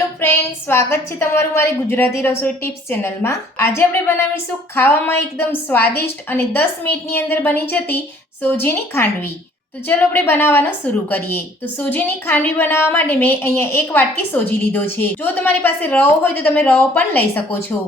Hello friend, સ્વાગત છે તમારું મારી ગુજરાતી રસોઈ ટિપ્સ ચેનલમાં। આજે આપણે બનાવીશું ખાવામાં એકદમ સ્વાદિષ્ટ અને 10 મિનિટની અંદર બની જતી સોજીની ખાંડવી। તો ચલો આપણે બનાવવાનું શરૂ કરીએ। તો સોજીની ખાંડવી બનાવવા માટે મેં અહીંયા 1 વાટકી સોજી લીધો છે। જો તમારી પાસે રવો હોય તો તમે રવો પણ લઈ શકો છો।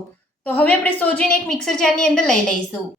તો હવે આપણે સોજીને એક મિક્સર જારની અંદર લઈ લઈશું।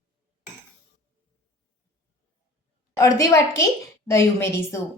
અડધી વાટકી દહીં ઉમેરીશું।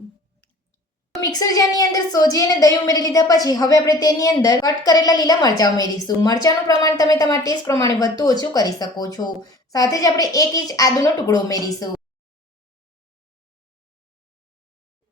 મિક્સર જારની અંદર સોજી અને દહીં ઉમેરી લીધા પછી હવે આપણે તેની અંદર કટ કરેલા લીલા મરચાં ઉમેરીશું। મરચાંનું પ્રમાણ તમે તમારા ટેસ્ટ પ્રમાણે વધુ ઓછું કરી શકો છો। સાથે જ આપણે 1 ઇંચ આદુનો ટુકડો ઉમેરીશું।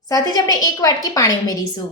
સાથે જ આપણે 1 વાટકી પાણી ઉમેરીશું।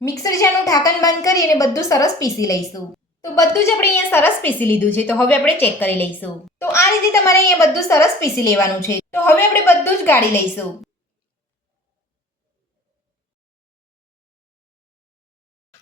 મિક્સર જારનું ઢાંકણ બંધ કરી અને બધું સરસ પીસી લઈશું। તો બધું જ આપણે અહીંયા સરસ પીસી લીધું છે। તો હવે આપણે ચેક કરી લઈશું। તો આ રીતે તમારે અહીંયા બધું સરસ પીસી લેવાનું છે। તો હવે આપણે બધું જ ગાળી લઈશું।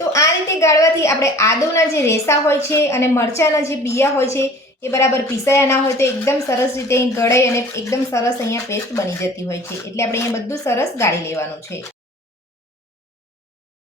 તો આ રીતે ગાળવાથી આપણે આદુના જે રેસા હોય છે અને મરચાંના જે બિયા હોય છે એ બરાબર પીસાયા ના હોય તો એકદમ સરસ રીતે ગળાઈ અને એકદમ સરસ અહીંયા પેસ્ટ બની જતી હોય છે। એટલે આપણે અહીંયા બધું સરસ ગાળી લેવાનું છે।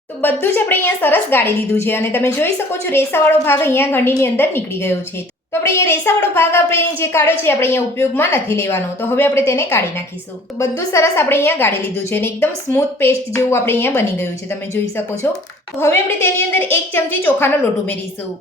તો બધું જ આપણે અહીંયા સરસ ગાળી લીધું છે અને તમે જોઈ શકો છો રેસાવાળો ભાગ અહીંયા ગંડીની અંદર નીકળી ગયો છે। તો આપણે અહીંયા રેસાવાળો ભાગ આપણે જે કાઢ્યો છે આપણે અહીંયા ઉપયોગમાં નથી લેવાનો। તો હવે આપણે તેને કાઢી નાખીશું। તો બધું સરસ આપણે અહીંયા ગાળી લીધું છે અને એકદમ સ્મૂથ પેસ્ટ જેવું આપણે અહીંયા બની ગયું છે, તમે જોઈ શકો છો। તો હવે આપણે તેની અંદર 1 ચમચી ચોખાનો લોટ ઉમેરીશું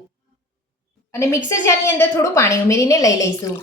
અને મિક્સર જારની અંદર થોડું પાણી ઉમેરીને લઈ લઈશું।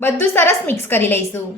બધું સરસ મિક્સ કરી લઈશું।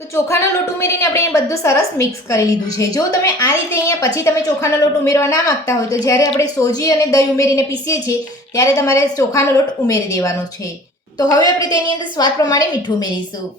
તો ચોખાનો લોટ ઉમેરીને આપણે અહીંયા બધું સરસ મિક્સ કરી લીધું છે। જો તમે આ રીતે અહીંયા પછી તમે ચોખાનો લોટ ઉમેરવા ના માંગતા હોય તો જ્યારે આપણે સોજી અને દહીં ઉમેરીને પીસીએ છીએ ત્યારે તમારે ચોખાનો લોટ ઉમેરી દેવાનો છે। તો હવે આપણે તેની અંદર સ્વાદ પ્રમાણે મીઠું ઉમેરીશું।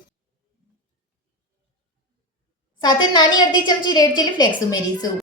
સાથે નાની અડધી ચમચી રેડ ચીલી ફ્લેક્સ ઉમેરીશું।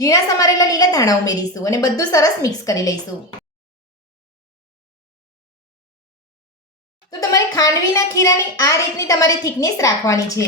ઝીણા સમારેલા લીલા ધાણા ઉમેરીશું અને બધું સરસ મિક્સ કરી લઈશું। તો તમારે ખાંડવીના ખીરાની આ રીતની તમારી થિકનેસ રાખવાની છે।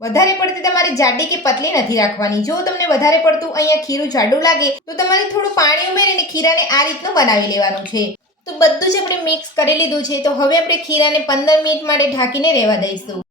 વધારે પડતી તમારે જાડી કે પતલી નથી રાખવાની। જો તમને વધારે પડતું અહીંયા ખીરું જાડું લાગે તો તમારે થોડું પાણી ઉમેરીને ખીરાને આ રીતનું બનાવી લેવાનું છે। તો બધું જ આપણે મિક્સ કરી લીધું છે। તો હવે આપણે ખીરાને 15 મિનિટ માટે ઢાંકીને રહેવા દઈશું।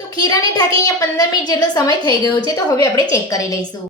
તો ખીરાને ઢાંકી અહીંયા 15 મિનિટ જેટલો સમય થઈ ગયો છે। તો હવે આપણે ચેક કરી લઈશું।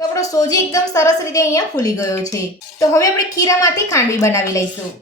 તો આપણો સોજી એકદમ સરસ રીતે અહીંયા ફૂલી ગયો છે। તો હવે આપણે ખીરામાંથી ખાંડવી બનાવી લઈશું।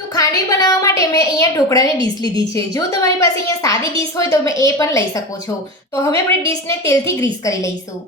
તો ખાંડવી બનાવવા માટે મેં અહીંયા ઢોકળાની ડીશ લીધી છે। જો તમારી પાસે અહીંયા સાદી ડીશ હોય તો તમે એ પણ લઈ શકો છો। તો હવે આપણે ડીશને તેલથી ગ્રીસ કરી લઈશું।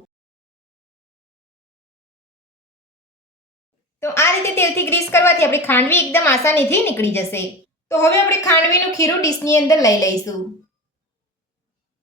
તો આ રીતે તેલથી ગ્રીસ કરવાથી આપણી ખાંડવી એકદમ આસાનીથી નીકળી જશે। તો હવે આપણે ખાંડવીનું ખીરું ડીશની અંદર લઈ લઈશું।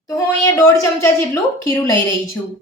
તો હું અહીંયા 1.5 ચમચા જેટલું ખીરું લઈ રહી છું।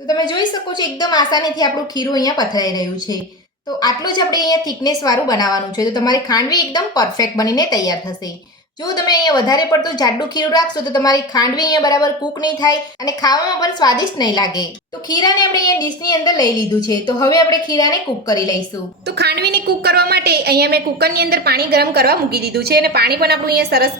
તો તમે જોઈ શકો છો એકદમ આસાનીથી આપણું ખીરું અહીંયા પથરાઈ રહ્યું છે। તો આટલું જ આપણે અહીંયા થિકનેસ વાળું બનાવવાનું છે। તો તમારી ખાંડવી એકદમ પરફેક્ટ બનીને તૈયાર થશે। જો તમે અહીંયા વધારે પડતું જાડું ખીરું રાખશો તો તમારી ખાંડવી અહીંયા બરાબર કૂક નહીં થાય અને ખાવામાં પણ સ્વાદિષ્ટ નહીં લાગે। તો ખીરાને આપણે અહીંયા ડીશની અંદર લઈ લીધું છે। તો હવે આપણે ખીરાને કૂક કરી લઈશું। તો ખાંડવીને કૂક કરવા માટે અહીંયા મેં કુકરની અંદર પાણી ગરમ કરવા મૂકી દીધું છે અને પાણી પણ આપણું અહીંયા સરસ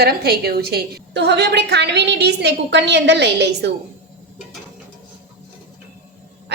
ગરમ થઈ ગયું છે। તો હવે આપણે ખાંડવીની ડીશને કુકરની અંદર લઈ લઈશું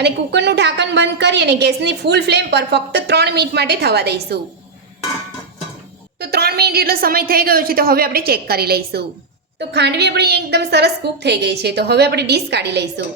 અને કુકરનું ઢાંકણ બંધ કરી અને ગેસની ફૂલ ફ્લેમ પર ફક્ત 3 મિનિટ માટે થવા દઈશું। તો 3 મિનિટ જેટલો સમય થઈ ગયો છે। તો હવે આપણે ચેક કરી લઈશું। તો ખાંડવી આપણી એકદમ સરસ કૂક થઈ ગઈ છે। તો હવે આપણે ડીશ કાઢી લઈશું।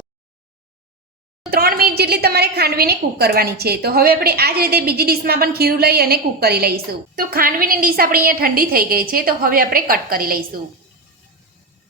3 મિનિટ જેટલી તમારે ખાંડવીને કૂક કરવાની છે। તો હવે આપણે આ જ રીતે બીજી ડીશમાં પણ ખીરું લઈ અને કૂક કરી લઈશું। તો ખાંડવીની ડીશ આપણી અહીંયા ઠંડી થઈ ગઈ છે। તો હવે આપણે કટ કરી લઈશું।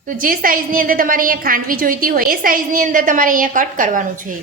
તો જે સાઈઝની અંદર તમારે અહીંયા ખાંડવી જોઈતી હોય એ સાઈઝની અંદર તમારે અહીંયા કટ કરવાનું છે।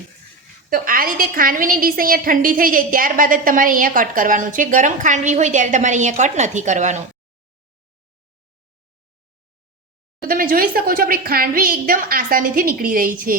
તો આ રીતે ખાંડવીની ડીશ અહીંયા ઠંડી થઈ જાય ત્યારબાદ જ તમારે અહીંયા કટ કરવાનું છે। ગરમ ખાંડવી હોય ત્યારે તમારે અહીંયા કટ નથી કરવાનું। તો તમે જોઈ શકો છો આપણી ખાંડવી એકદમ આસાનીથી નીકળી રહી છે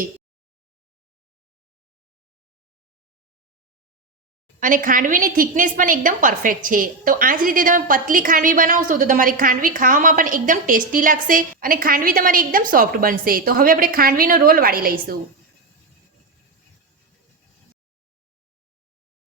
અને ખાંડવીની થિકનેસ પણ એકદમ પરફેક્ટ છે। તો આ જ રીતે તમે પતલી ખાંડવી બનાવશો તો તમારી ખાંડવી ખાવામાં પણ એકદમ ટેસ્ટી લાગશે અને ખાંડવી તમારી એકદમ સોફ્ટ બનશે। તો હવે આપણે ખાંડવીનો રોલ વાળી લઈશું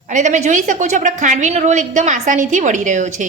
અને તમે જોઈ શકો છો આપણા ખાંડવીનો રોલ એકદમ આસાનીથી વળી રહ્યો છે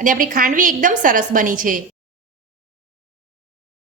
અને આપણી ખાંડવી એકદમ સરસ બની છે।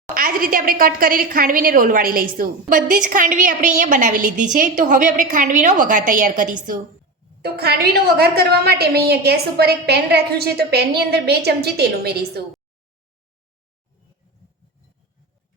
આ જ રીતે આપણે કટ કરેલી ખાંડવીને રોલ વાળી લઈશું. બધી જ ખાંડવી આપણે અહીંયા બનાવી લીધી છે. તો હવે આપણે ખાંડવીનો વઘાર તૈયાર કરીશું. તો ખાંડવીનો વઘાર કરવા માટે મેં અહીંયા ગેસ ઉપર એક પેન રાખ્યું છે. તો પેનની અંદર 2 ચમચી તેલ ઉમેરીશું.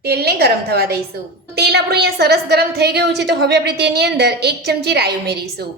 તેલને ગરમ થવા દઈશું. તેલ આપણું અહીંયા સરસ ગરમ થઈ ગયું છે. તો હવે આપણે તેની અંદર 1 ચમચી રાઈ ઉમેરીશું.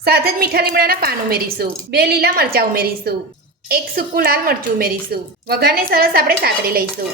સાથે જ મીઠા લીમડાના પાન ઉમેરીશું. 2 લીલા મરચાં ઉમેરીશું. 1 સૂકું લાલ મરચું ઉમેરીશું. વઘારને સરસ આપણે સાતળી લઈશું.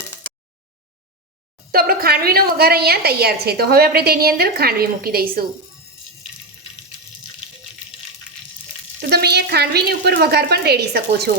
તો આપણો ખાંડવીનો વઘાર અહીંયા તૈયાર છે. તો હવે આપણે તેની અંદર ખાંડવી મૂકી દઈશું. તો તમે અહીંયા ખાંડવીની ઉપર વઘાર પણ રેડી શકો છો.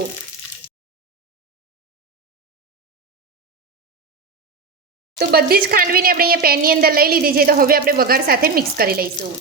તો બધી જ ખાંડવીને આપણે અહીંયા પેનની અંદર લઈ લીધી છે. તો હવે આપણે વઘાર સાથે મિક્સ કરી લઈશું.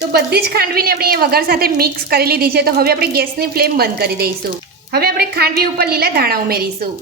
તો બધી જ ખાંડવીને આપણે અહીંયા વઘાર સાથે મિક્સ કરી લીધી છે. તો હવે આપણે ગેસની ફ્લેમ બંધ કરી દઈશું. હવે આપણે ખાંડવી ઉપર લીલા ધાણા ઉમેરીશું.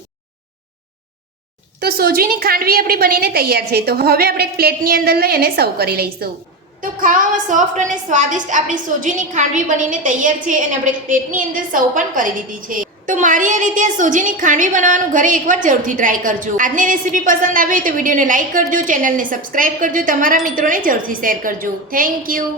તો સોજીની ખાંડવી આપણી બનીને તૈયાર છે. તો હવે આપણે એક પ્લેટની અંદર લઈ અને સર્વ કરી લઈશું. તો ખાવામાં સોફ્ટ અને સ્વાદિષ્ટ આપણી સોજીની ખાંડવી બનીને તૈયાર છે અને આપણે પ્લેટની અંદર સર્વ પણ કરી દીધી છે. તો મારી આ રીતે સોજીની ખાંડવી બનાવવાનું ઘરે એકવાર જરૂરથી ટ્રાય કરજો. આજની રેસીપી પસંદ આવે તો વિડીયોને લાઇક કરજો, ચેનલને સબસ્ક્રાઇબ કરજો, તમારા મિત્રોને જરૂરથી શેર કરજો. Thank you.